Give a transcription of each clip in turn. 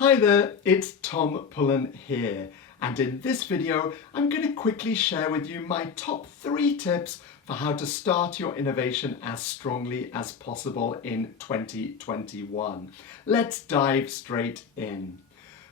Hi there, it's Tom Pullen here, and in this video I'm going to quickly share with you my top 3 tips for how to start your innovation as strongly as possible in 2021. Let's dive straight in.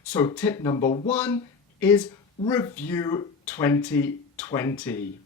So tip number 1 is review 2020.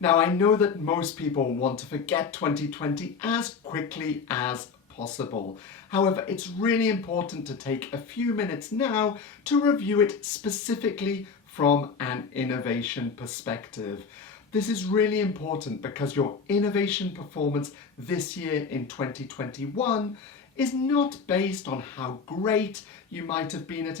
Now I know that most people want to forget 2020 as quickly as possible. However, it's really important to take a few minutes now to review it specifically from an innovation perspective. This is really important because your innovation performance this year in 2021 is not based on how great you might have been at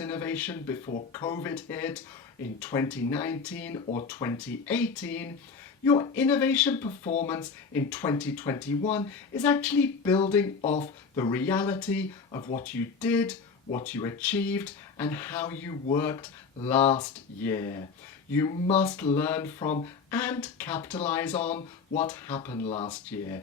innovation before COVID hit in 2019 or 2018. Your innovation performance in 2021 is actually building off the reality of what you did, what you achieved, and how you worked last year. You must learn from and capitalize on what happened last year,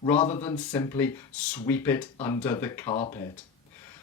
rather than simply sweep it under the carpet.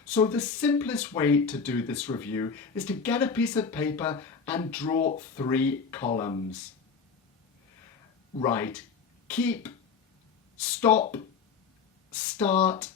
So the simplest way to do this review is to get a piece of paper and draw 3 columns. Right, keep, stop, start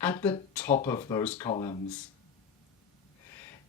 at the top of those columns.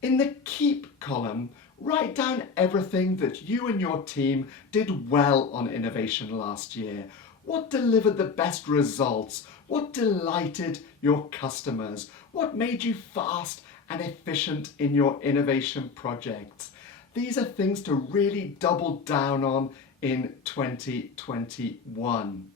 In the keep column, write down everything that you and your team did well on innovation last year. What delivered the best results? What delighted your customers? What made you fast and efficient in your innovation projects? These are things to really double down on in 2021.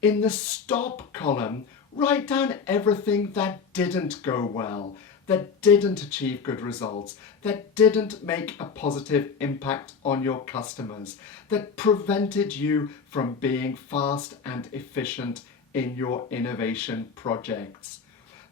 In the stop column, write down everything that didn't go well, that didn't achieve good results, that didn't make a positive impact on your customers, that prevented you from being fast and efficient in your innovation projects.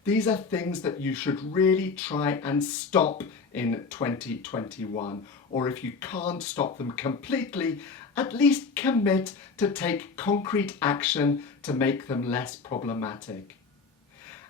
These are things that you should really try and stop in 2021, or if you can't stop them completely, at least commit to take concrete action to make them less problematic.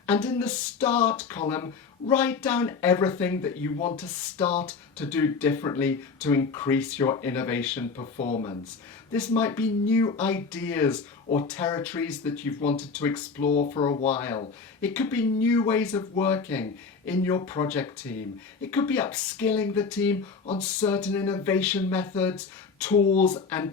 And in the start column, write down everything that you want to start to do differently to increase your innovation performance. This might be new ideas or territories that you've wanted to explore for a while. It could be new ways of working in your project team. It could be upskilling the team on certain innovation methods, tools and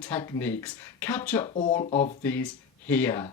techniques. Capture all of these here.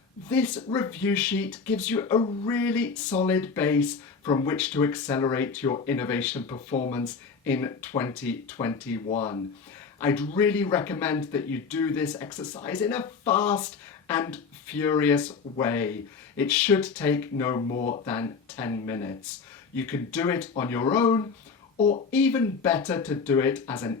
This review sheet gives you a really solid base from which to accelerate your innovation performance in 2021. I'd really recommend that you do this exercise in a fast and furious way. It should take no more than 10 minutes. You can do it on your own, or even better to do it as an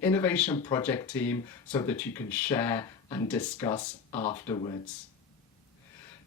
innovation project team so that you can share and discuss afterwards.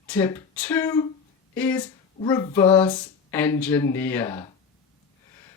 Tip 2 is reverse engineer.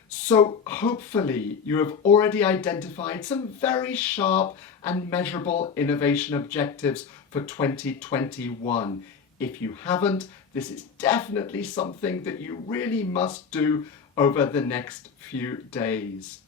So hopefully you have already identified some very sharp and measurable innovation objectives for 2021. If you haven't, this is definitely something that you really must do over the next few days.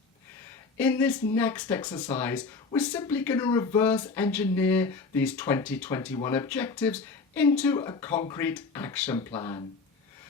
In this next exercise, we're simply going to reverse engineer these 2021 objectives into a concrete action plan.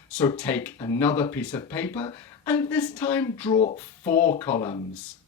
So take another piece of paper and this time draw 4 columns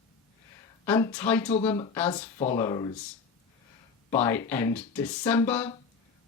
and title them as follows: by end December,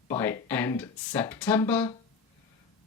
by end September,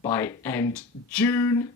by end June.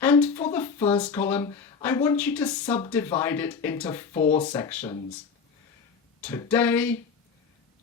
And for the first column, I want you to subdivide it into 4 sections: today,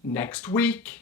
next week,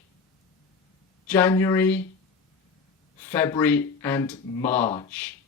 January, February and March.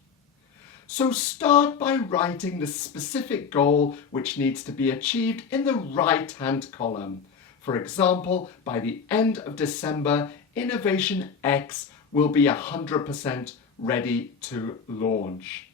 So start by writing the specific goal which needs to be achieved in the right-hand column. For example, by the end of December, Innovation X will be 100% ready to launch.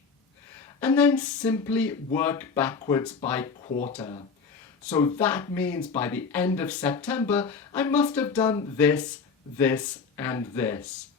And then simply work backwards by quarter. So that means by the end of September, I must have done this, this and this.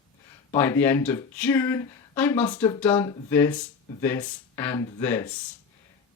By the end of June, I must have done this, this, and this.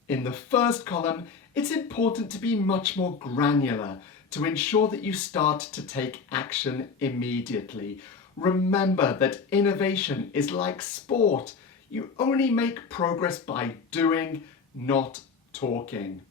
In the first column, it's important to be much more granular to ensure that you start to take action immediately. Remember that innovation is like sport. You only make progress by doing, not talking.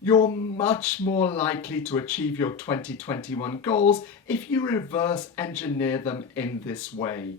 You're much more likely to achieve your 2021 goals if you reverse engineer them in this way.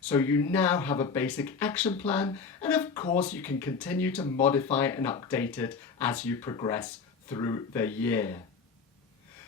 So you now have a basic action plan, and of course you can continue to modify and update it as you progress through the year.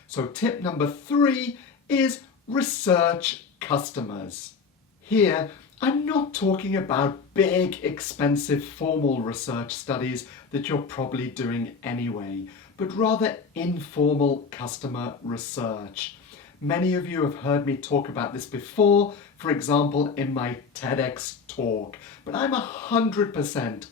So tip number 3 is research customers. Here, I'm not talking about big, expensive, formal research studies that you're probably doing anyway, but rather informal customer research. Many of you have heard me talk about this before, for example, in my TEDx talk, but I'm 100%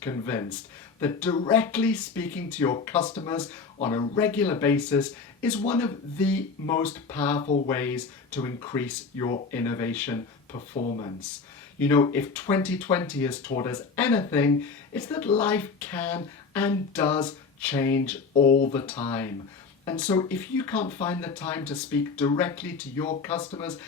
convinced that directly speaking to your customers on a regular basis is one of the most powerful ways to increase your innovation performance. You know, if 2020 has taught us anything, it's that life can and does change all the time. And so if you can't find the time to speak directly to your customers,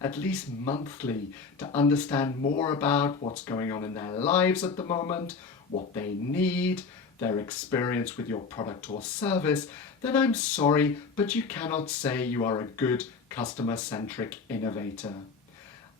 at least monthly, to understand more about what's going on in their lives at the moment, what they need, their experience with your product or service, then I'm sorry, but you cannot say you are a good customer-centric innovator.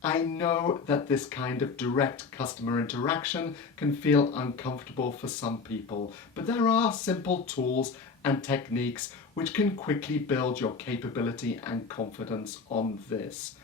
I know that this kind of direct customer interaction can feel uncomfortable for some people, but there are simple tools and techniques which can quickly build your capability and confidence on this.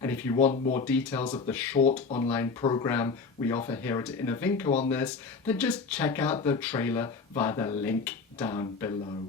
And if you want more details of the short online program we offer here at Innovinco on this, then just check out the trailer via the link down below.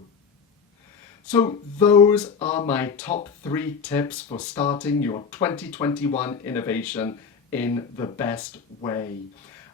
So those are my top 3 tips for starting your 2021 innovation in the best way.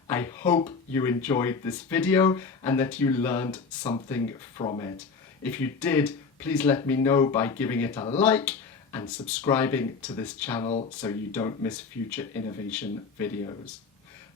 I hope you enjoyed this video and that you learned something from it. If you did, please let me know by giving it a like and subscribing to this channel so you don't miss future innovation videos.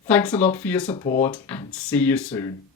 Thanks a lot for your support and see you soon.